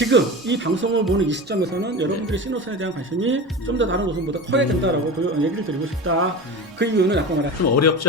지금 이 방송을 보는 이 시점에서는 여러분들의 신호선에 대한 관심이 좀 더 다른 곳보다 커야 된다라고 얘기를 드리고 싶다. 그 이유는 아까 말한 좀 어렵죠.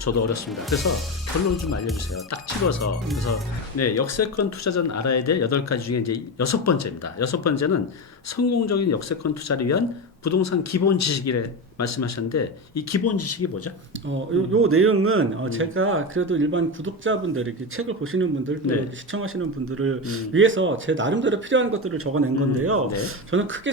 저도 어렵습니다. 그래서 결론 좀 알려주세요. 딱 찍어서. 그래서 네, 역세권 투자자는 알아야 될 8가지 중에 이제 6번째입니다. 6번째는 성공적인 역세권 투자를 위한 부동산 기본 지식이래 말씀하셨는데 이 기본 지식이 뭐죠? 요 내용은 제가 그래도 일반 구독자분들 이렇게 책을 보시는 분들 또 네. 시청하시는 분들을 위해서 제 나름대로 필요한 것들을 적어낸 건데요. 네. 저는 크게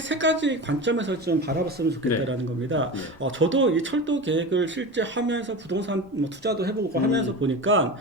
3가지 관점에서 좀 바라봤으면 좋겠다라는 겁니다. 저도 이 철도 계획을 실제 하면서 부동산 투자도 해보고 하면서 보니까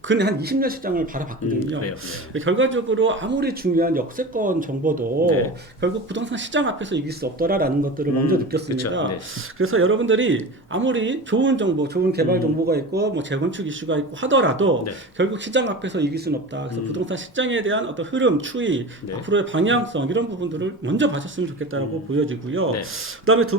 근 한 20년 시장을 바라봤거든요. 그래요. 네. 결과적으로 아무리 중요한 역세권 정보도 네. 결국 부동산 시장 앞에서 이길 수 없더라라는 것들을 먼저 느꼈습니다. 그쵸. 네. 그래서 여러분들이 아무리 좋은 정보, 좋은 개발 정보가 있고 뭐 재건축 이슈가 있고 하더라도 네. 결국 시장 앞에서 이길 수는 없다. 그래서 부동산 시장에 대한 어떤 흐름, 추이, 네. 앞으로의 방향성 이런 부분들을 먼저 봐줬으면 좋겠다라고 보여지고요. 네. 그다음에 두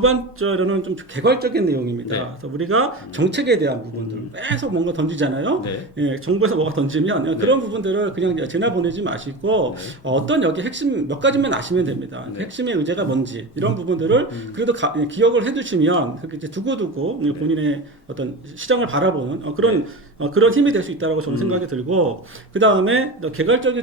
번째로는 좀 개괄적인 내용입니다. 네. 그래서 우리가 정책에 대한 부분들 계속 뭔가 던지잖아요. 네. 예, 정부에서 뭐가 던지면 그런 부분들을 그냥 지나보내지 마시고 어떤 여기 핵심 몇 가지만 아시면 됩니다. 네. 핵심의 의제가 뭔지 이런 부분들을 그래도 기억을 해두시면 그렇게 이제 두고두고 본인의 어떤 시장을 바라보는 그런 힘이 될 수 있다고 저는 생각이 들고 그 다음에 개괄적인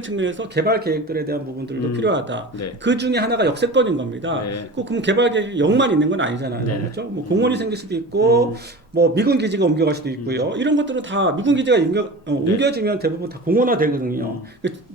측면에서 개발 계획들에 대한 부분들도 필요하다. 네. 그 중에 하나가 역세권인 겁니다. 네. 꼭 그럼 개발 계획이 0만 있는 건 아니잖아요. 네. 그렇죠? 뭐 공원이 생길 수도 있고 뭐 미군 기지가 옮겨갈 수도 있고요. 이런 것들은 다 미군 기지가 옮겨지면 대부분 다 공원화 되거든요.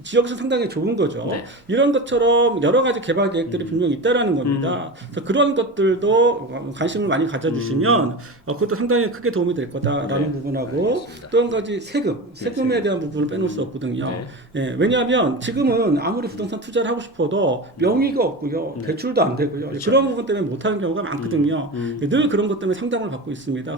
지역수 상당히 좁은 거죠. 네. 이런 것처럼 여러 가지 개발 계획들이 분명히 있다라는 겁니다. 그래서 그런 것들도 관심을 많이 가져주시면 그것도 상당히 크게 도움이 될 거다라는 네. 부분하고 알겠습니다. 또 한 가지 세금에 대한 부분을 빼놓을 수 없거든요. 네. 예, 왜냐하면 지금은 아무리 부동산 투자를 하고 싶어도 명의가 없고요, 대출도 안 되고요. 그런 부분 때문에 못하는 경우가 많거든요. 늘 그런 것 때문에 상담을 받고 있습니다.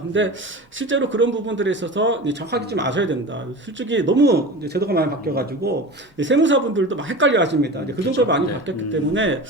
근데 실제로 그런 부분들에 있어서 정확하게 좀 아셔야 된다. 솔직히 너무 이제 제도가 많이 바뀌어가지고 세무사분들도 막 헷갈려 하십니다. 이제 그 정도로 많이 바뀌었기 때문에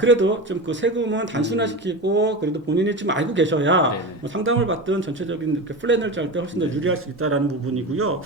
그래도 좀 그 세금은 단순화시키고 그래도 본인이 지금 알고 계셔야 뭐 상담을 받든 전체적인 이렇게 플랜을 짤 때 훨씬 더 유리할 수 있다라는 부분이고요.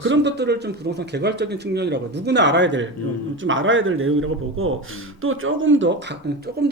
그런 것들을 좀 부동산 개괄적인 측면이라고 누구나 알아야 될 좀 알아야 될 내용이라고 보고 또 조금 더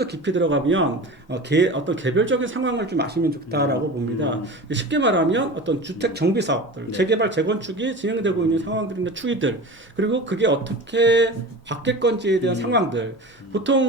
깊이 들어가면 어떤 개별적인 상황을 좀 아시면 좋다라고 봅니다. 쉽게 말하면 어떤 주택 정비 사업들, 재개발 재건축이 진행되고 있는 상황들이나 추이들 그리고 그게 어떻게 바뀔 건지에 대한 상황들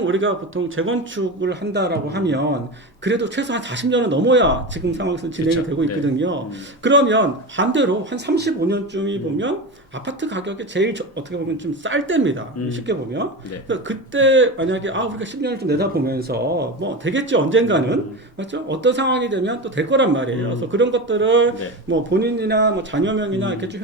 우리가 보통 재건축을 한다라고 하면 그래도 최소한 40년은 넘어야 지금 상황에서 진행이 그렇죠. 되고 있거든요. 그러면 반대로 한 35년쯤이 보면 아파트 가격이 제일 어떻게 보면 좀 쌀 때입니다. 쉽게 보면. 네. 그러니까 그때 만약에 우리가 10년을 좀 내다보면서 뭐 되겠죠 언젠가는 맞죠? 어떤 상황이 되면 또 될 거란 말이에요. 그래서 그런 것들을 뭐 본인이나 뭐 자녀명이나 이렇게 좀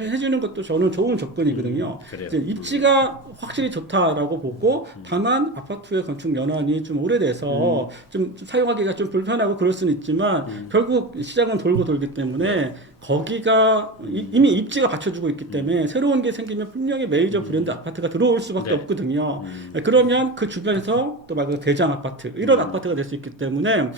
해주는 것도 저는 좋은 접근이거든요. 그래요. 이제 입지가 확실히 좋다라고 보고 다만 아파트의 건축 연한이 좀 오래돼서 좀 사용하기가 좀 불편하고 그럴 수는 있지만 결국 시장은 돌고 돌기 때문에 거기가 이미 입지가 받쳐주고 있기 때문에 새로운 게 생기면 분명히 메이저 브랜드 아파트가 들어올 수밖에 없거든요. 그러면 그 주변에서 또 말 그대로 대장 아파트 이런 아파트가 될 수 있기 때문에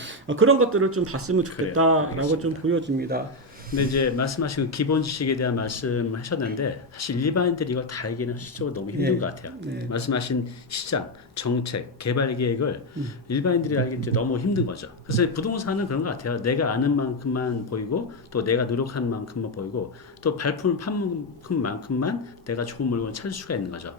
그런 것들을 좀 봤으면 좋겠다라고 좀 보여집니다. 근데 이제 말씀하신 그 기본 지식에 대한 말씀하셨는데 사실 일반인들이 이걸 다 알기는 실적으로 너무 힘든 것 같아요. 말씀하신 시장, 정책, 개발 계획을 일반인들이 알기 이제 너무 힘든 거죠. 그래서 부동산은 그런 것 같아요. 내가 아는 만큼만 보이고 또 내가 노력하는 만큼만 보이고 또 발품을 파는 만큼만 내가 좋은 물건을 찾을 수가 있는 거죠.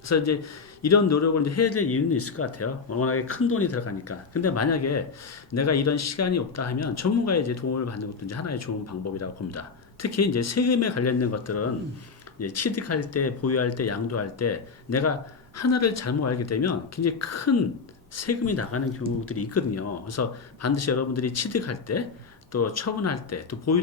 그래서 이제 이런 노력을 해야 될 이유는 있을 것 같아요. 워낙에 큰 돈이 들어가니까. 근데 만약에 내가 이런 시간이 없다 하면 전문가의 이제 도움을 받는 것도 이제 하나의 좋은 방법이라고 봅니다. 특히 이제 세금에 관련된 것들은 이제 취득할 때, 보유할 때, 양도할 때 내가 하나를 잘못 알게 되면 굉장히 큰 세금이 나가는 경우들이 있거든요. 그래서 반드시 여러분들이 취득할 때, 또 처분할 때, 또 보유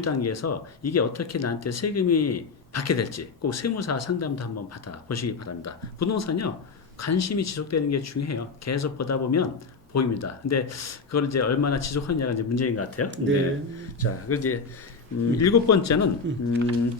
단계에서 이게 어떻게 나한테 세금이 받게 될지 꼭 세무사 상담도 한번 받아보시기 바랍니다. 부동산요. 관심이 지속되는 게 중요해요. 계속 보다 보면 보입니다. 근데 그걸 이제 얼마나 지속하느냐가 이제 문제인 것 같아요. 네. 자, 그 이제 7번째는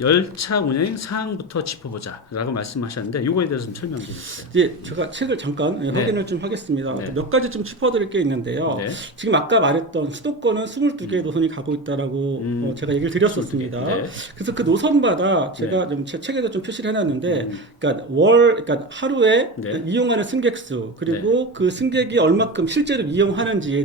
열차 운행 사항부터 짚어보자라고 말씀하셨는데 이거에 대해서 좀 설명 좀 해주세요. 예, 제가 책을 잠깐 네. 확인을 좀 하겠습니다. 네. 몇 가지 좀 짚어드릴 게 있는데요. 네. 지금 아까 말했던 수도권은 22개의 노선이 가고 있다라고 제가 얘기를 드렸었습니다. 네. 그래서 그 노선마다 제가 좀 제 책에도 좀 표시를 해놨는데, 그러니까 그러니까 하루에 네. 이용하는 승객 수 그리고 그 승객이 얼마큼 실제로 이용하는지에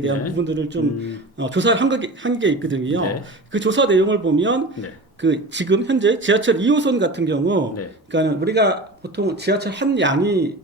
대한 네. 부분들을 좀 조사를 한 게 있거든요. 네. 그 조사 내용을 보면. 네. 그 지금 현재 지하철 2호선 같은 경우, 네. 그러니까 우리가 보통 지하철 한 양이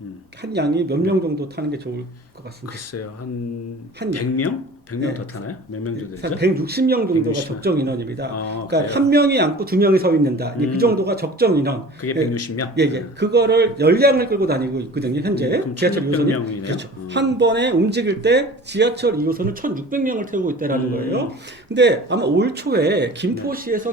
몇 명 정도 타는 게 좋을 것 같습니다. 글쎄요, 한 한 100명? 100명 네. 더 타나요? 몇 명 정도 되죠? 한 160명 정도가 160명. 적정 인원입니다. 아, 그러니까 그래요? 한 명이 앉고 두 명이 서 있는다. 그 정도가 적정 인원. 그게 예, 160명? 예, 예. 그거를 열량을 끌고 다니고 있거든요. 현재 그럼 지하철 2호선이 1600명이네요. 그렇죠. 한 번에 움직일 때 지하철 2호선은 1,600명을 태우고 있다라는 거예요. 근데 아마 올 초에 김포시에서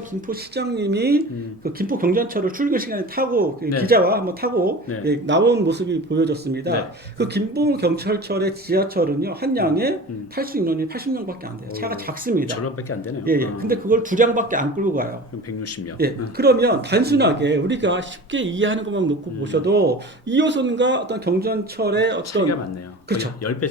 김포시장님이 그 김포 경전철을 출근 시간에 타고 그 네. 기자와 한번 타고 네. 예, 나온 모습이 보여졌습니다. 네. 그 김포 경찰철의 지하철은요 한 양에 탈수 인원이 80명밖에 안 돼요. 차가 작습니다. 저런밖에 안 되네요. 예, 예. 근데 그걸 두 량밖에 안 끌고 가요. 그럼 160명. 예, 그러면 단순하게 우리가 쉽게 이해하는 것만 놓고 보셔도 2호선과 어떤 경전철의 어떤 차이가 많네요. 그렇죠. 10배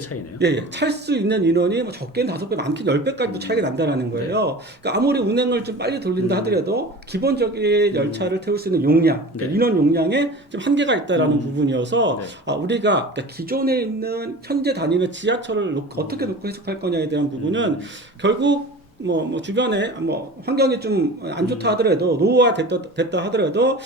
차이네요. 예, 예. 탈 수 있는 인원이 뭐 적게는 5배, 많게는 10배까지도 차이가 난다는 거예요. 그러니까 아무리 운행을 좀 빨리 돌린다 하더라도 기본적인 열차를 태울 수 있는 용량, 그러니까 네. 인원 용량에 좀 한계가 있다라는 부분이어서 네. 우리가 그러니까 기존에 있는 현재 다니는 지하철을 어떻게 놓고 해석할 거냐에 대한 부분은 결국 뭐 주변에 뭐 환경이 좀 안 좋다 하더라도 노후화 됐다 하더라도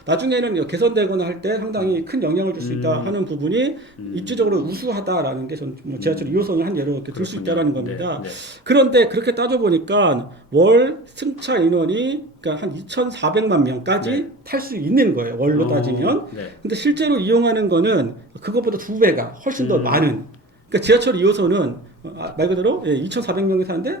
나중에는 개선되거나 할 때 상당히 큰 영향을 줄 수 있다 하는 부분이 입지적으로 우수하다라는 게 저는 뭐 지하철 2호선을 한 예로 이렇게 들 수 있다라는 겁니다. 네, 네. 그런데 그렇게 따져 보니까 월 승차 인원이 그러니까 한 2,400만 명까지 네. 탈 수 있는 거예요. 월로 따지면. 네. 근데 실제로 이용하는 거는 그것보다 2배가 훨씬 더 많은. 그러니까 지하철 2호선은 말 그대로 2,400명이 사는데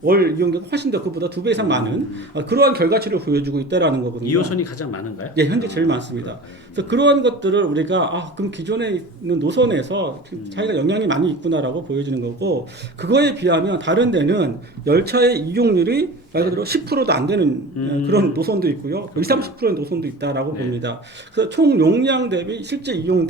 월 이용료가 훨씬 더 그보다 2배 이상 많은 그러한 결과치를 보여주고 있다라는 거거든요. 2호선이 가장 많은가요? 예, 현재 제일 많습니다. 그래서 그러한 것들을 우리가 그럼 기존에 있는 노선에서 차이가 영향이 많이 있구나라고 보여지는 거고 그거에 비하면 다른 데는 열차의 이용률이 말 그대로 10%도 안 되는 그런 노선도 있고요. 20, 30%의 노선도 있다라고 네. 봅니다. 그래서 총 용량 대비 실제 이용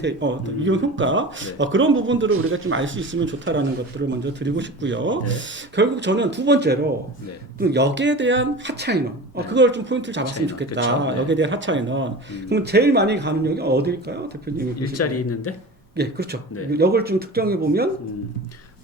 효과 네. 그런 부분들을 우리가 좀 알 수 있으면 좋다라는 것들을 먼저 드리고 싶고요. 네. 결국 저는 두 번째로 네. 또 역에 대한 하차 인원 그걸 좀 포인트를 잡았으면 하차 인원, 좋겠다. 그쵸. 네. 역에 대한 하차 인원. 그럼 제일 많이 가는 역이 어디일까요, 대표님? 일자리 있는데 예, 그렇죠. 네. 역을 좀 특정해 보면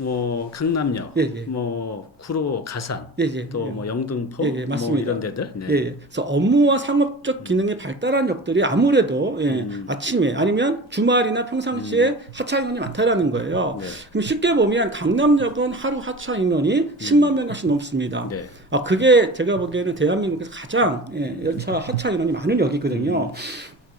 뭐 강남역, 예, 예. 뭐 구로 가산, 예, 예. 또 뭐 영등포, 예, 예, 뭐 맞습니다. 이런 데들. 네. 예, 그래서 업무와 상업적 기능이 발달한 역들이 아무래도 아침에 아니면 주말이나 평상시에 하차 인원이 많다라는 거예요. 네. 그럼 쉽게 보면 강남역은 하루 하차 인원이 10만 명씩 넘습니다. 네. 그게 제가 보기에는 대한민국에서 가장 열차 하차 인원이 많은 역이거든요.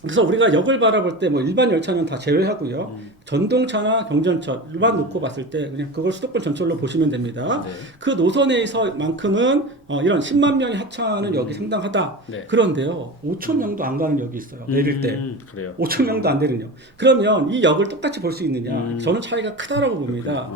그래서 우리가 역을 바라볼 때 뭐 일반 열차는 다 제외하고요. 전동차나 경전철만 놓고 봤을 때 그냥 그걸 수도권 전철로 보시면 됩니다. 네. 그 노선에서만큼은 이런 10만 명이 하차하는 역이 상당하다. 네. 그런데요, 5천 명도 안 가는 역이 있어요. 내릴 때. 그래요. 5천 명도 안 되는 역. 그러면 이 역을 똑같이 볼 수 있느냐? 저는 차이가 크다라고 봅니다.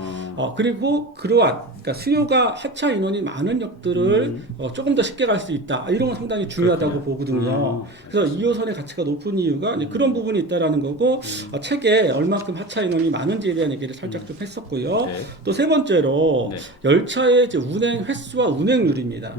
그리고 그러니까 수요가 하차 인원이 많은 역들을 조금 더 쉽게 갈 수 있다. 이런 건 상당히 중요하다고 보거든요. 그래서 2호선의 가치가 높은 이유가 이제 그런 부분이 있다라는 거고 책에 얼마큼 하차 인원이 많은지에 대한 얘기를 살짝 좀 했었고요. 네. 또 세 번째로 네. 열차의 이제 운행 횟수와 운행률입니다.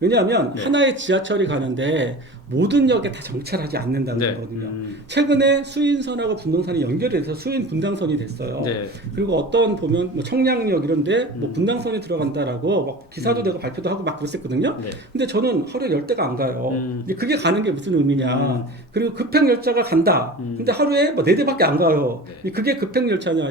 왜냐하면 네. 하나의 지하철이 가는데 모든 역에 다 정차하지 않는다는 네. 거거든요. 최근에 수인선하고 분당선이 연결이 돼서 수인 분당선이 됐어요. 네. 그리고 어떤 보면 뭐 청량역 이런데 뭐 분당선이 들어간다라고 막 기사도 되고 발표도 하고 막 그랬었거든요. 네. 근데 저는 하루에 10대가 안 가요. 이제 그게 가는 게 무슨 의미냐. 그리고 급행 열차가 간다. 근데 하루에 뭐 4대밖에 안 가요. 네. 그게 급행 열차냐.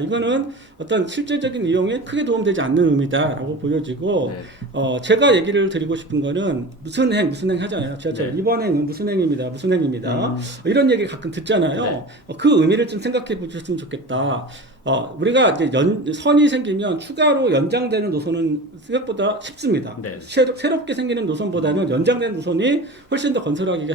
이거는 어떤 실질적인 이용에 크게 도움되지 않는 의미다라고 보여지고 네. 제가 얘기를 드리고 싶은 거는 무슨 행 하잖아요. 지하철 네. 이번 행은 무슨 행입니다. 무슨 행입니다. 이런 얘기 가끔 듣잖아요. 네. 그 의미를 좀 생각해 보셨으면 좋겠다. 우리가 이제 선이 생기면 추가로 연장되는 노선은 생각보다 쉽습니다. 네. 새롭게 생기는 노선보다는 연장된 노선이 훨씬 더 건설하기가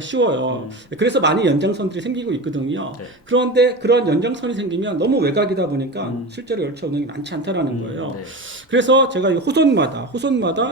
쉬워요. 그래서 많이 연장선들이 생기고 있거든요. 네. 그런데 그런 연장선이 생기면 너무 외곽이다 보니까 실제로 열차 운행이 많지 않다라는 거예요. 네. 그래서 제가 이 호선마다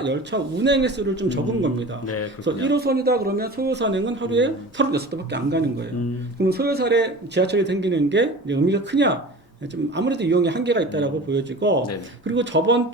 열차 운행 횟수를 좀 적은 겁니다. 네, 그래서 그렇군요. 1호선이다 그러면 소요선행은 하루에 36대밖에 안 가는 거예요. 그럼 소요선에 지하철이 생기는 게 이제 의미가 크냐? 좀 아무래도 이용에 한계가 있다라고 보여지고 네. 그리고 이번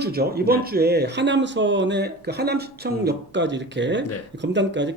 주죠. 이번 주에 하남선의 그 하남시청역까지 이렇게 네. 검단까지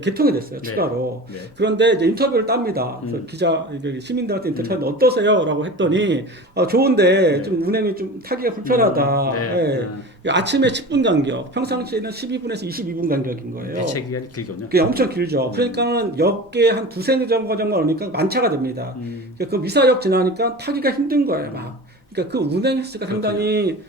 개통이 됐어요. 네. 추가로. 네. 그런데 이제 인터뷰를 땁니다. 그래서 시민들한테 인터뷰 어떠세요?라고 했더니 좋은데 네. 좀 운행이 좀 타기가 불편하다. 네. 예. 아침에 10분 간격, 평상시에는 12분에서 22분 간격인 거예요. 배차 기간이 길군요. 그게 엄청 길죠. 그러니까는 역에 한 두세 정거장만 오니까 만차가 됩니다. 그러니까 그 미사역 지나니까 타기가 힘든 거예요. 막. 그러니까 그 운행 횟수가 상당히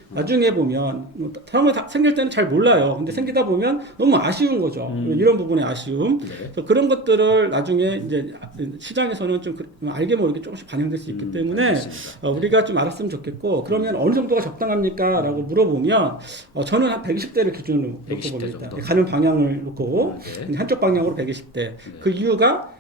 나중에 보면 처음에 생길 때는 잘 몰라요. 근데 생기다 보면 너무 아쉬운 거죠. 이런 부분의 아쉬움. 네. 그래서 그런 것들을 나중에 이제 시장에서는 좀 알게 모르게 조금씩 반영될 수 있기 때문에 우리가 좀 알았으면 좋겠고 그러면 어느 정도가 적당합니까?라고 물어보면 저는 한 120대를 기준으로 놓고 120대 봅니다. 정도. 가는 방향을 놓고 네. 한쪽 방향으로 120대. 그 이유가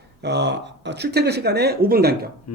출퇴근 시간에 5분 간격.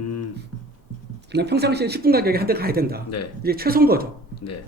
그냥 평상시엔 10분 가격에 한 대 가야 된다. 네. 이게 최소인 거죠. 네.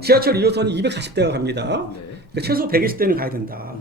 지하철 2호선이 240대가 갑니다. 네. 그러니까 최소 120대는 가야 된다.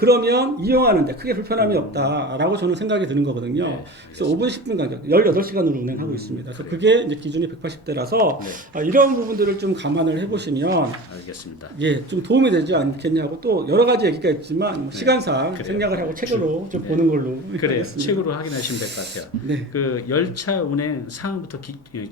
그러면 이용하는데 크게 불편함이 없다라고 저는 생각이 드는 거거든요. 네, 그래서 5분 10분 간격 18시간으로 운행하고 있습니다. 그래서 그게 이제 기준이 180대라서 네. 이런 부분들을 좀 감안을 해보시면 알겠습니다. 좀 도움이 되지 않겠냐고 또 여러 가지 얘기가 있지만 시간상 그래요. 생략을 하고 책으로 좀 보는 걸로 그래요. 하겠습니다. 책으로 확인하시면 될 것 같아요. 네. 그 열차 운행 상황부터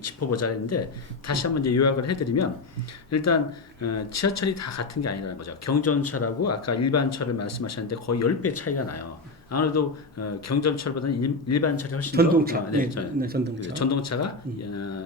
짚어보자 했는데 다시 한번 이제 요약을 해드리면 일단 지하철이 다 같은 게 아니라는 거죠. 경전철하고 아까 일반철을 말씀하셨는데 거의 10배 차이가 나요. 아무래도 경전철보다는 일반철이 훨씬 전동차. 더 전동차. 전동차가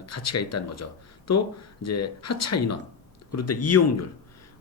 가치가 있다는 거죠. 또 이제 하차 인원 그런데 이용률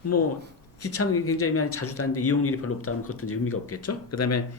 뭐 기차는 굉장히 많이 자주 다니는데 이용률이 별로 없다면 그것도 이제 의미가 없겠죠. 그다음에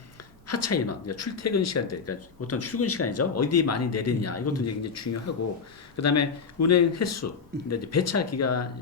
하차 인원, 출퇴근 시간대, 그러니까 어떤 출근 시간이죠. 어디 많이 내리냐 이것도 이제 굉장히 중요하고, 그다음에 운행 횟수, 근데 이제 배차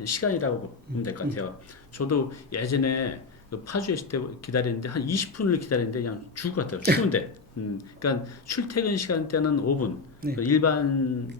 시간이라고 보면 될 것 같아요. 저도 예전에 그 파주에 있을 때 기다리는데 한 20분을 기다리는데 그냥 죽을 것 같아요. 추운데. 그러니까 출퇴근 시간대는 5분, 네. 일반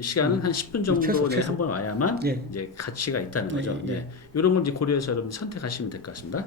시간은 한 10분 정도 내에 한 번 와야만 이제 가치가 있다는 거죠. 네. 이런 걸 이제 고려해서 여러분 선택하시면 될 것 같습니다.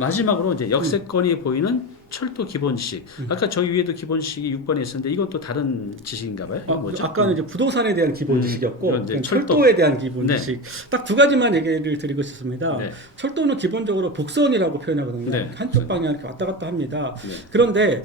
마지막으로 이제 역세권이 보이는 철도 기본 지식. 아까 저희 위에도 기본 지식이 6번에 있었는데 이건 또 다른 지식인가 봐요. 뭐죠? 아까는 이제 부동산에 대한 기본 지식이었고 그런데 철도에 대한 기본 네. 지식. 딱 두 가지만 얘기를 드리고 싶습니다. 네. 철도는 기본적으로 복선이라고 표현하거든요. 네. 한쪽 방향 이렇게 왔다 갔다 합니다. 네. 그런데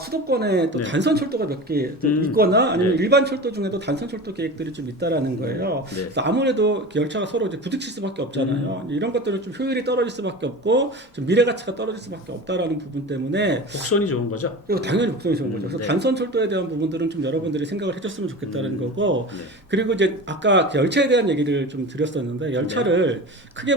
수도권에 또 네. 단선 철도가 몇 개 있거나 아니면 네. 일반 철도 중에도 단선 철도 계획들이 좀 있다라는 거예요. 네. 그래서 아무래도 열차가 서로 이제 부딪힐 수밖에 없잖아요. 이런 것들은 좀 효율이 떨어질 수밖에 없고 좀 미래 가치가 떨어질 수밖에 없다라는 부분 때문에 복선이 좋은 거죠. 그리고 당연히 복선이 좋은 거죠. 그래서 네. 단선 철도에 대한 부분들은 좀 여러분들이 생각을 해줬으면 좋겠다는 거고, 네. 그리고 이제 아까 열차에 대한 얘기를 좀 드렸었는데 열차를 크게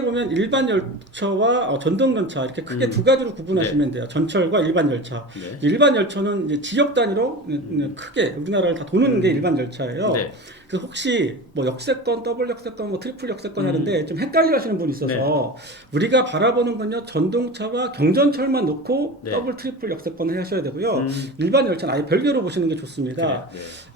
보면 일반 열차와 전동 열차 이렇게 크게 두 가지로 구분하시면 돼요. 전철과 일반 열차. 네. 일반 열차는 이제 지역 단위로 크게 우리나라를 다 도는 게 일반 열차예요. 네. 그래서 혹시 뭐 역세권, 더블 역세권, 뭐 트리플 역세권 하는데 좀 헷갈려 하시는 분이 있어서 우리가 바라보는 건요, 전동차와 경전철만 놓고 더블, 트리플 역세권을 하셔야 되고요. 일반 열차는 아예 별개로 보시는 게 좋습니다. 네.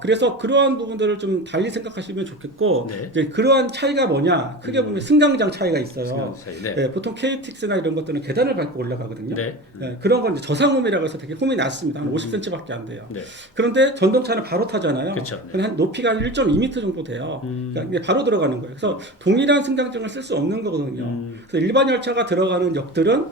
그래서 그러한 부분들을 좀 달리 생각하시면 좋겠고, 네. 이제 그러한 차이가 뭐냐, 크게 보면 승강장 차이가 있어요. 네. 네, 보통 KTX나 이런 것들은 계단을 밟고 올라가거든요. 네. 그런 건 이제 저상홈이라고 해서 되게 홈이 낮습니다. 한 50cm밖에 안 돼요. 네. 그런데 전동차는 바로 타잖아요. 그쵸. 한 높이가 한 1.2m 정도 돼요. 그러니까 이게 바로 들어가는 거예요. 그래서 동일한 승강장을 쓸 수 없는 거거든요. 그래서 일반 열차가 들어가는 역들은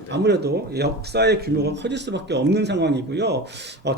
아무래도 역사의 규모가 커질 수밖에 없는 상황이고요.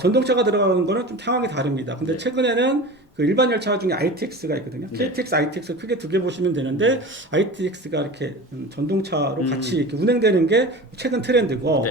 전동차가 들어가는 거는 좀 상황이 다릅니다. 근데 최근에는 그 일반 열차 중에 ITX가 있거든요. KTX, ITX 크게 두 개 보시면 되는데 ITX가 이렇게 전동차로 같이 이렇게 운행되는 게 최근 트렌드고,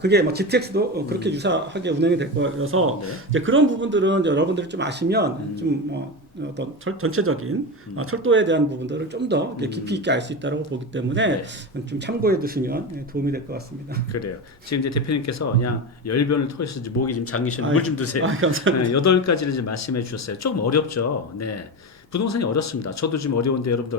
그게 뭐 GTX도 그렇게 유사하게 운행이 될 거여서 이제 그런 부분들은 이제 여러분들이 좀 아시면 좀 어떤 전체적인 철도에 대한 부분들을 좀 더 깊이 있게 알 수 있다고 보기 때문에 좀 참고해 두시면 도움이 될 것 같습니다. 그래요. 지금 이제 대표님께서 그냥 열변을 토해서 목이 좀 잠기시는 물 좀 드세요. 감사합니다. 8가지를 이제 말씀해 주셨어요. 조금 어렵죠. 네. 부동산이 어렵습니다. 저도 지금 어려운데 여러분들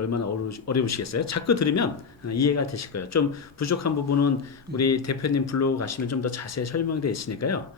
얼마나 어려우시겠어요? 자꾸 들으면 이해가 되실 거예요. 좀 부족한 부분은 우리 대표님 블로그 가시면 좀 더 자세히 설명되어 있으니까요.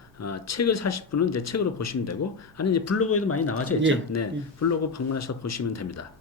책을 사실 분은 이제 책으로 보시면 되고, 아니 이제 블로그에도 많이 나와져 있죠. 예. 네, 블로그 방문하셔서 보시면 됩니다.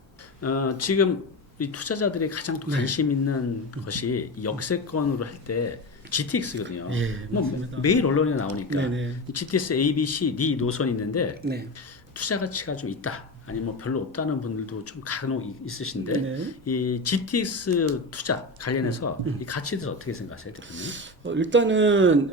지금 이 투자자들이 가장 또 관심 있는 것이 역세권으로 할 때 GTX거든요. 예, 뭐 맞습니다. 매일 언론에 나오니까 네네. GTX A, B, C, D 노선이 있는데 네. 투자 가치가 좀 있다. 아니면 뭐 별로 없다는 분들도 좀 간혹 있으신데 네. 이 GTX 투자 관련해서 이 가치에 대해서 어떻게 생각하세요, 대표님? 일단은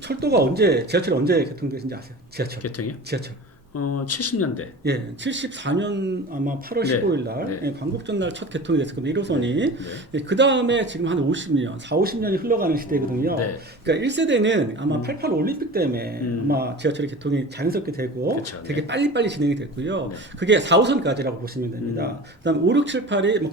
철도가 지하철이 언제 개통되신지 아세요? 지하철. 개통이요? 지하철. 70년대. 예, 74년 아마 8월 네. 15일 날 네. 예, 광복절 날 첫 개통이 됐을 겁니다. 1호선이. 네. 예, 그 다음에 지금 한 50년, 50년이 흘러가는 시대거든요. 네. 그러니까 1세대는 아마 88 올림픽 때문에 아마 지하철의 개통이 자연스럽게 되고 그쵸, 되게 네. 빨리빨리 진행이 됐고요. 네. 그게 4호선까지라고 보시면 됩니다. 그다음 5, 6, 7, 8이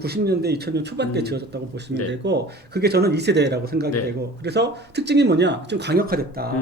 90년대, 2000년 초반 때 지어졌다고 보시면 네. 되고 그게 저는 2세대라고 생각이 네. 되고 그래서 특징이 뭐냐? 좀 광역화됐다.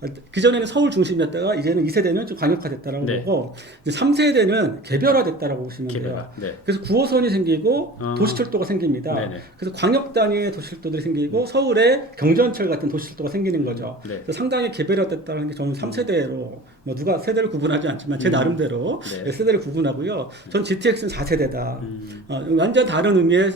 그 그전에는 서울 중심이었다가 이제는 2세대는 좀 광역화됐다라고 네. 보고 이제 3세대는 개별화됐다라고 보시면 돼요. 개별화. 네. 그래서 9호선이 생기고 도시철도가 생깁니다. 네네. 그래서 광역 단위의 도시철도들이 생기고 서울에 경전철 같은 도시철도가 생기는 거죠. 네. 그래서 상당히 개별화됐다는 게 저는 3세대로 뭐 누가 세대를 구분하지 않지만 제 나름대로 네. 세대를 구분하고요. 전 GTX는 4세대다. 완전 다른 의미의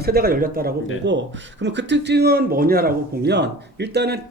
세대가 열렸다라고 네. 보고 그러면 그 특징은 뭐냐라고 보면 일단은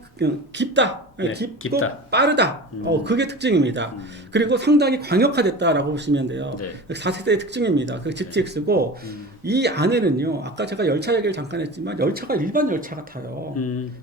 깊다. 네, 깊고 깊다. 빠르다. 그게 특징입니다. 그리고 상당히 광역화됐다라고 보시면 돼요. 네. 4세대의 특징입니다. 그 GTX고 이 안에는요. 아까 제가 열차 얘기를 잠깐 했지만 열차가 일반 열차 같아요.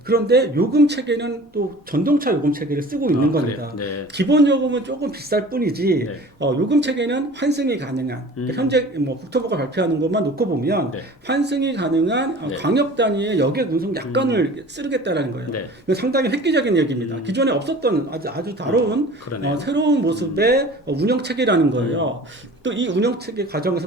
그런데 요금 체계는 또 전동차 요금 체계를 쓰고 있는 겁니다. 네. 기본 요금은 조금 비쌀 뿐이지 네. 요금 체계는 환승이 가능한 그러니까 현재 뭐 국토부가 발표하는 것만 놓고 보면 네. 환승이 가능한 네. 광역 단위의 여객 운송 약관을 쓰겠다라는 거예요. 네. 이건 상당히 획기적인 얘기입니다. 기존에 없었던 아주 다른 그러네요. 새로운 모습의 운영 체계라는 거예요. 또 이 운영 체계 과정에서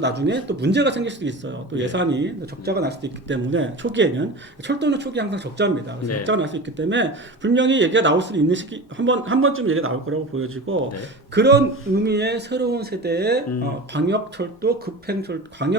나중에 또 문제가 생길 수도 있어요. 또 예산이 적자가 날 수도 있기 때문에 초기에는 철도는 초기에 항상 적자입니다. 그래서 네. 적자가 날 수 있기 때문에 분명히 얘기가 나올 수 있는 시기 한 번쯤 얘기가 나올 거라고 보여지고 네. 그런 의미의 새로운 세대의 광역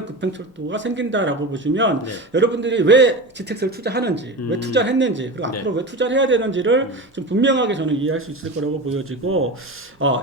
급행철도가 생긴다라고 보시면 네. 여러분들이 왜 GTX를 투자하는지, 왜 투자를 했는지, 그리고 네. 앞으로 왜 투자를 해야 되는지를 좀 분명하게 저는 이해할 수 있을 거라고 보여지고,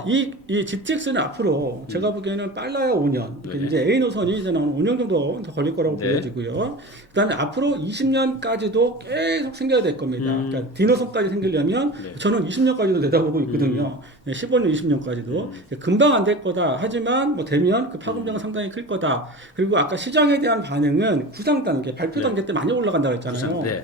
이 GTX는 앞으로 제가 보기에는 빨라야 5년, 네. 이제 A 노선이 이제 5년 정도 더 걸릴 거라고 네. 보여지고요. 그다음에 앞으로 20년까지도 계속 생겨야 될 겁니다. 그러니까 D 노선까지 생기려면 네. 저는 20년까지도 내다보고 있거든요. 15년, 20년까지도 금방 안 될 거다. 하지만 뭐 되면 그 파급력은 상당히 클 거다. 그리고 아까 시장에 대한 반응은 구상 단계, 발표 단계 때 많이 올라간다고 했잖아요. 네.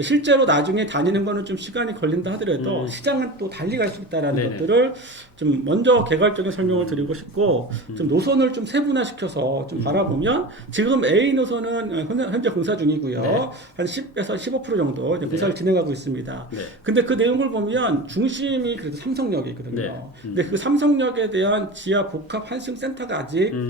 실제로 나중에 다니는 거는 좀 시간이 걸린다 하더라도 시장은 또 달리 갈 수 있다라는 네네. 것들을 좀 먼저 개괄적인 설명을 드리고 싶고 좀 노선을 좀 세분화시켜서 좀 바라보면 지금 A 노선은 현재 공사 중이고요. 네. 한 10에서 15% 정도 이제 공사를 진행하고 있습니다. 네. 근데 그 내용을 보면 중심이 그래도 삼성역이거든요. 네. 근데 그 삼성역에 대한 지하 복합 환승 센터가 아직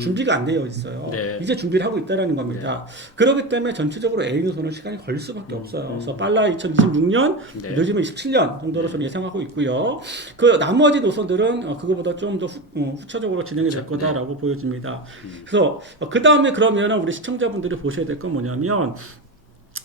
준비가 안 되어 있어요. 네. 이제 준비를 하고 있다라는 겁니다. 그렇기 때문에 전체적으로 A 노선은 시간이 걸릴 수밖에 없어요. 그래서 빨라 2026년, 네. 늦으면 27년 정도로 저는 예상하고 있고요. 그 나머지 노선들은 그거보다 좀 더 후차적으로 진행이 될 거다라고 보여집니다. 그래서 그 다음에 그러면 우리 시청자분들이 보셔야 될 건 뭐냐면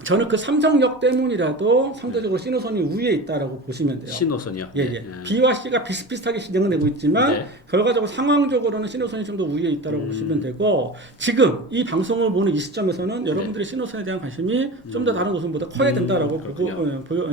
저는 그 삼성역 때문이라도 상대적으로 신호선이 우위에 있다라고 보시면 돼요. 신호선이요. 예, 예. B와 C가 비슷비슷하게 진행을 되고 있지만 네. 결과적으로 상황적으로는 신호선이 좀 더 우위에 있다고 보시면 되고 지금 이 방송을 보는 이 시점에서는 여러분들이 신호선에 대한 관심이 좀 더 다른 노선보다 커야 된다라고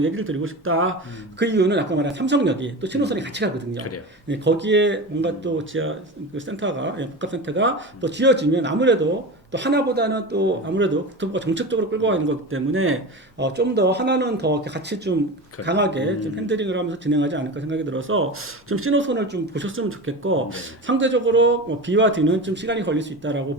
얘기를 드리고 싶다. 그 이유는 아까 말한 삼성역이 또 신호선이 같이 가거든요. 그래요. 예, 거기에 뭔가 또 지하 그 센터가 복합 센터가 또 지어지면 아무래도 또 하나보다는 또 아무래도 국토부가 정책적으로 끌고 가는 거기 때문에 좀 더 하나는 더 같이 좀 강하게 좀 핸들링을 하면서 진행하지 않을까 생각이 들어서 좀 신호선을 좀 보셨으면 좋겠고 상대적으로 뭐 B와 D는 좀 시간이 걸릴 수 있다라고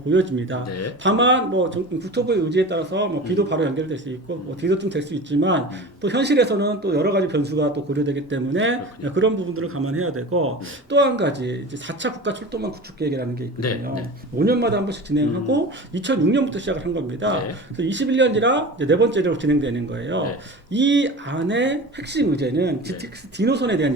보여집니다. 다만 뭐 국토부의 의지에 따라서 뭐 B도 바로 연결될 수 있고 뭐 D도 좀 될 수 있지만 또 현실에서는 또 여러 가지 변수가 또 고려되기 때문에 그런 부분들을 감안해야 되고 또 한 가지 이제 4차 국가 철도망 구축 계획이라는 게 있거든요. 5년마다 한 번씩 진행하고 2006년부터 시작을 한 겁니다. 그래서 21년이라 이제 네 번째로 진행되는 거예요. 이 안에 핵심 의제는 GTX D 노선에 대한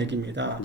얘기입니다.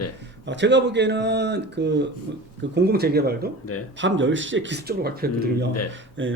제가 보기에는 그 공공재개발도 밤 10시에 기습적으로 발표했거든요.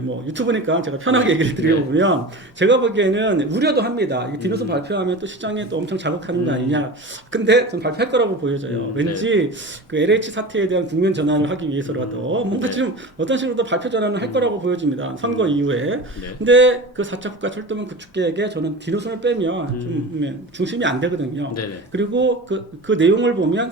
뭐 유튜브니까 제가 편하게 얘기를 드려보면 제가 보기에는 우려도 합니다. 이 디노선 발표하면 또 시장에 또 엄청 자극하는 거 아니냐. 근데 전 발표할 거라고 보여져요. 왠지 그 LH 사태에 대한 국면 전환을 하기 위해서라도 뭔가 좀 어떤 식으로도 발표 전환을 할 거라고 보여집니다. 선거 이후에. 근데 그 4차 국가 철도망 구축 계획에 저는 디노선을 빼면 좀 중심이 안 되거든요. 그리고 그 내용을 보면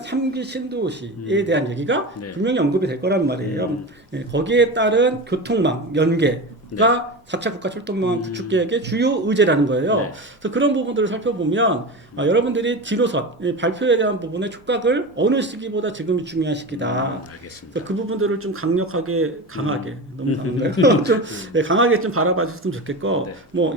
3기 신도시에 대한 얘기가 분명히 언급이 될 거란 말이에요. 거기에 따른 교통망 연계가 4차 국가 철도망 구축 계획의 주요 의제라는 거예요. 그래서 그런 부분들을 살펴보면 여러분들이 D노선 발표에 대한 부분의 촉각을 어느 시기보다 지금이 중요한 시기다. 알겠습니다. 그 부분들을 좀 강력하게 강하게 너무 강한가요? 좀 강하게 좀 바라봐 주셨으면 좋겠고 뭐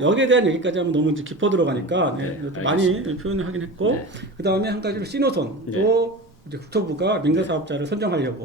여기에 대한 얘기까지 하면 너무 이제 깊어 들어가니까 많이 표현을 하긴 했고 그 다음에 한 가지로 C노선도 이제 국토부가 민간 사업자를 선정하려고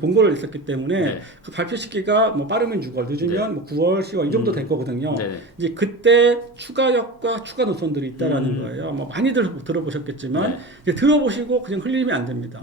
공고를 냈었기 때문에 그 발표 시기가 뭐 빠르면 6월, 늦으면 뭐 9월, 10월 이 정도 될 거거든요. 이제 그때 추가역과 추가 노선들이 있다라는 거예요. 뭐 많이들 들어보셨겠지만 이제 들어보시고 그냥 흘리면 안 됩니다.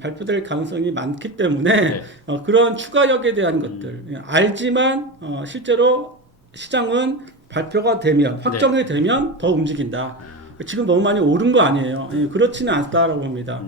발표될 가능성이 많기 때문에 그런 추가역에 대한 것들 알지만 실제로 시장은 발표가 되면 확정이 되면 더 움직인다. 지금 너무 많이 오른 거 아니에요. 그렇지는 않다라고 봅니다.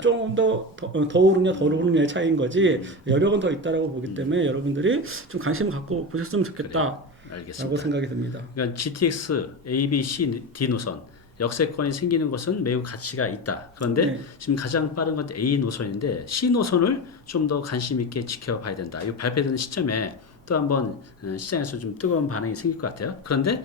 좀 더 오르냐 덜 오르냐의 차이인 거지 여력은 더 있다라고 보기 때문에 여러분들이 좀 관심 갖고 보셨으면 좋겠다라고 생각이 듭니다. 그러니까 GTX A, B, C, D 노선 역세권이 생기는 것은 매우 가치가 있다. 그런데 지금 가장 빠른 건 A 노선인데 C 노선을 좀 더 관심 있게 지켜봐야 된다. 이 발표되는 시점에 또 한번 시장에서 좀 뜨거운 반응이 생길 것 같아요. 그런데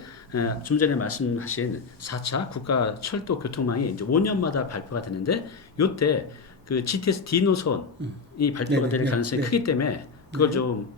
좀 전에 말씀하신 4차 국가 철도 교통망이 이제 5년마다 발표가 되는데 이때 그 GTX D 노선이 발표가 될 가능성이 크기 때문에 그걸 좀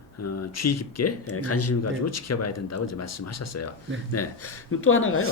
주의 깊게 관심을 가지고 지켜봐야 된다고 이제 말씀하셨어요. 또 하나가요.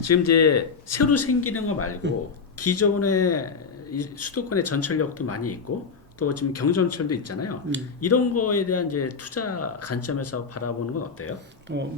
지금 이제 새로 생기는 거 말고 기존의 수도권의 전철역도 많이 있고 또 지금 경전철도 있잖아요. 이런 거에 대한 이제 투자 관점에서 바라보는 건 어때요?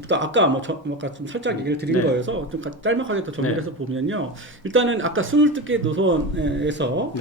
또 아까 아까 좀 살짝 얘기를 드린 거여서 좀 짤막하게 더 정리해서 보면요. 일단은 아까 스물두 개 노선에서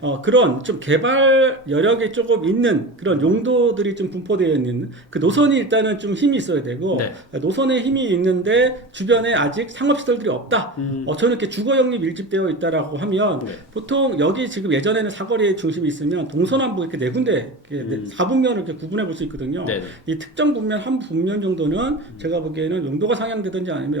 그런 좀 개발 여력이 조금 있는 그런 용도들이 좀 분포되어 있는 그 노선이 일단은 좀 힘이 있어야 되고 노선에 힘이 있는데 주변에 아직 상업시설들이 없다. 저는 이렇게 주거용이 밀집되어 있다라고 하면 보통 여기 지금 예전에는 사거리에 중심이 있으면 동서남북 이렇게 네 군데 4분면을 이렇게 구분해 볼 수 있거든요. 이 특정 분면 한 분면 정도는 제가 보기에는 용도가 상향되든지 아니면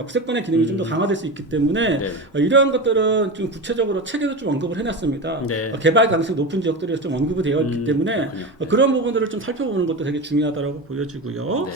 역세권의 기능이 좀 더 강화될 수 있기 때문에 이러한 것들은 좀 구체적으로 책에도 좀 언급을 해놨습니다. 개발 가능성이 높은 지역들이 좀 언급이 되어 있기 때문에 그런 부분들을 좀 살펴보는 것도 되게 중요하다고 보여지고요.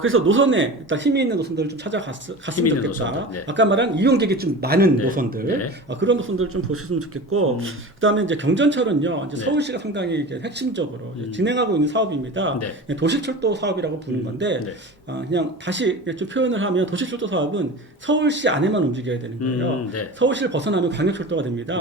그래서 노선에 일단 힘이 있는 노선들을 좀 찾아갔으면 좋겠다. 아까 말한 이용객이 좀 많은 노선들 그런 노선들을 좀 보셨으면 좋겠고 그다음에 이제 경전철은요. 이제 서울시가 상당히 이게 핵심적으로 진행하고 있는 사업입니다. 도시철도 사업이라고 부르는 건데 그냥 다시 좀 표현을 하면 도시철도 사업은 서울시 안에만 움직여야 되는 거예요. 서울시를 벗어나면 광역철도가 됩니다.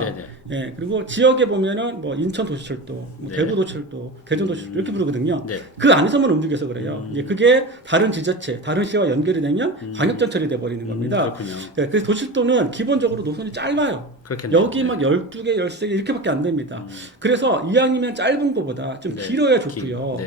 그리고 지역에 보면은 뭐 인천 도시철도, 뭐 대구 도시철도, 대전 도시철도 이렇게 부르거든요. 그 안에서만 움직여서 그래요. 그게 다른 지자체, 다른 시와 연결이 되면 광역전철이 돼버리는 겁니다. 그래서 도시철도는 기본적으로 노선이 짧아요. 여기 막 12개, 13개 이렇게밖에 안 됩니다. 그래서 이왕이면 짧은 것보다 좀 길어야 좋고요.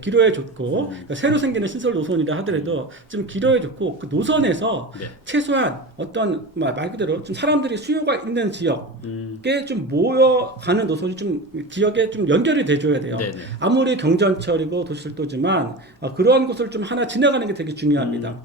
길어야 좋고 그러니까 새로 생기는 신설 노선이라 하더라도 좀 길어야 좋고 그 노선에서 최소한 어떤 말 그대로 좀 사람들이 수요가 있는 지역에 좀 모여가는 노선이 좀 지역에 좀 연결이 돼줘야 돼요. 아무리 경전철이고 도시철도지만 그러한 곳을 좀 하나 지나가는 게 되게 중요합니다.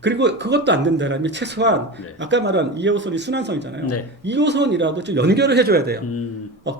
그리고 그것도 안 된다라면 최소한 아까 말한 2호선이 순환선이잖아요. 2호선이라도 좀 연결을 해줘야 돼요.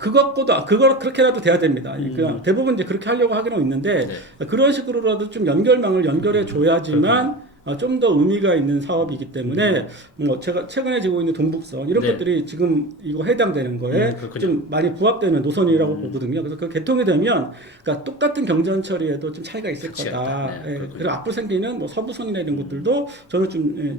그것보다 그걸 그렇게라도 그래야도 돼야 됩니다. 그냥 대부분 이제 그렇게 하려고 하기는 있는데 네. 그런 식으로라도 좀 연결망을 연결해 줘야지만 좀 더 의미가 있는 사업이기 때문에 뭐 제가 최근에 지고 있는 동북선 이런 네. 것들이 지금 이거 해당되는 거에 그렇군요. 좀 많이 부합되는 노선이라고 보거든요. 그래서 그 개통이 되면 그러니까 똑같은 경전 처리에도 좀 차이가 있을 그렇지 거다. 않다. 네, 예, 그렇군요. 그리고 앞으로 생기는 뭐 서부선이나 이런 것들도 저는 좀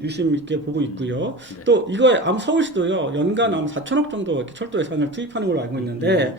유심 있게 보고 있고요. 네. 또 이거에 서울시도요 연간 4천억 정도 이렇게 철도 예산을 투입하는 걸로 알고 있는데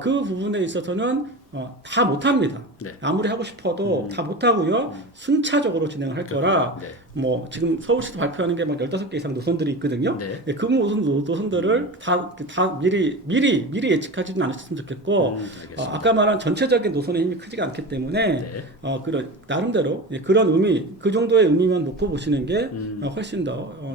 그 부분에 있어서는 다 못합니다. 네. 아무리 하고 싶어도 다 못하고요. 순차적으로 진행을 할 거라 네. 뭐 지금 서울시도 발표하는 게 막 15개 이상 노선들이 있거든요. 네. 그 노선들을 다 미리 예측하지는 않으셨으면 좋겠고 알겠습니다. 아까 말한 전체적인 노선의 힘이 크지가 않기 때문에 네. 그런 나름대로 그런 의미 그 정도의 의미만 놓고 보시는 게 훨씬 더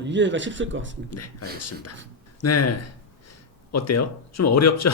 이해가 쉽을 것 같습니다. 네, 알겠습니다. 네, 어때요? 좀 어렵죠?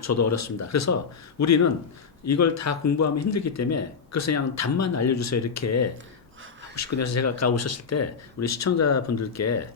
저도 어렵습니다. 그래서 우리는 이걸 다 공부하면 힘들기 때문에 그래서 그냥 답만 알려주세요 이렇게 하고 싶거든요. 그래서 제가 아까 오셨을 때 우리 시청자분들께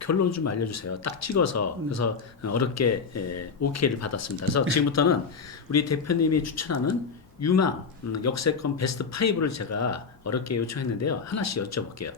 결론 좀 알려주세요. 딱 찍어서 그래서 어렵게 OK를 받았습니다. 그래서 지금부터는 우리 대표님이 추천하는 유망 역세권 베스트 5를 제가 어렵게 요청했는데요. 하나씩 여쭤볼게요.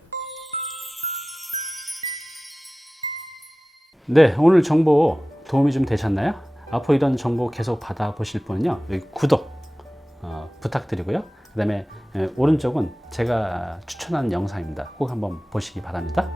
네, 오늘 정보 도움이 좀 되셨나요? 앞으로 이런 정보 계속 받아보실 분은요, 여기 구독 부탁드리고요. 그 다음에 오른쪽은 제가 추천하는 영상입니다. 꼭 한번 보시기 바랍니다.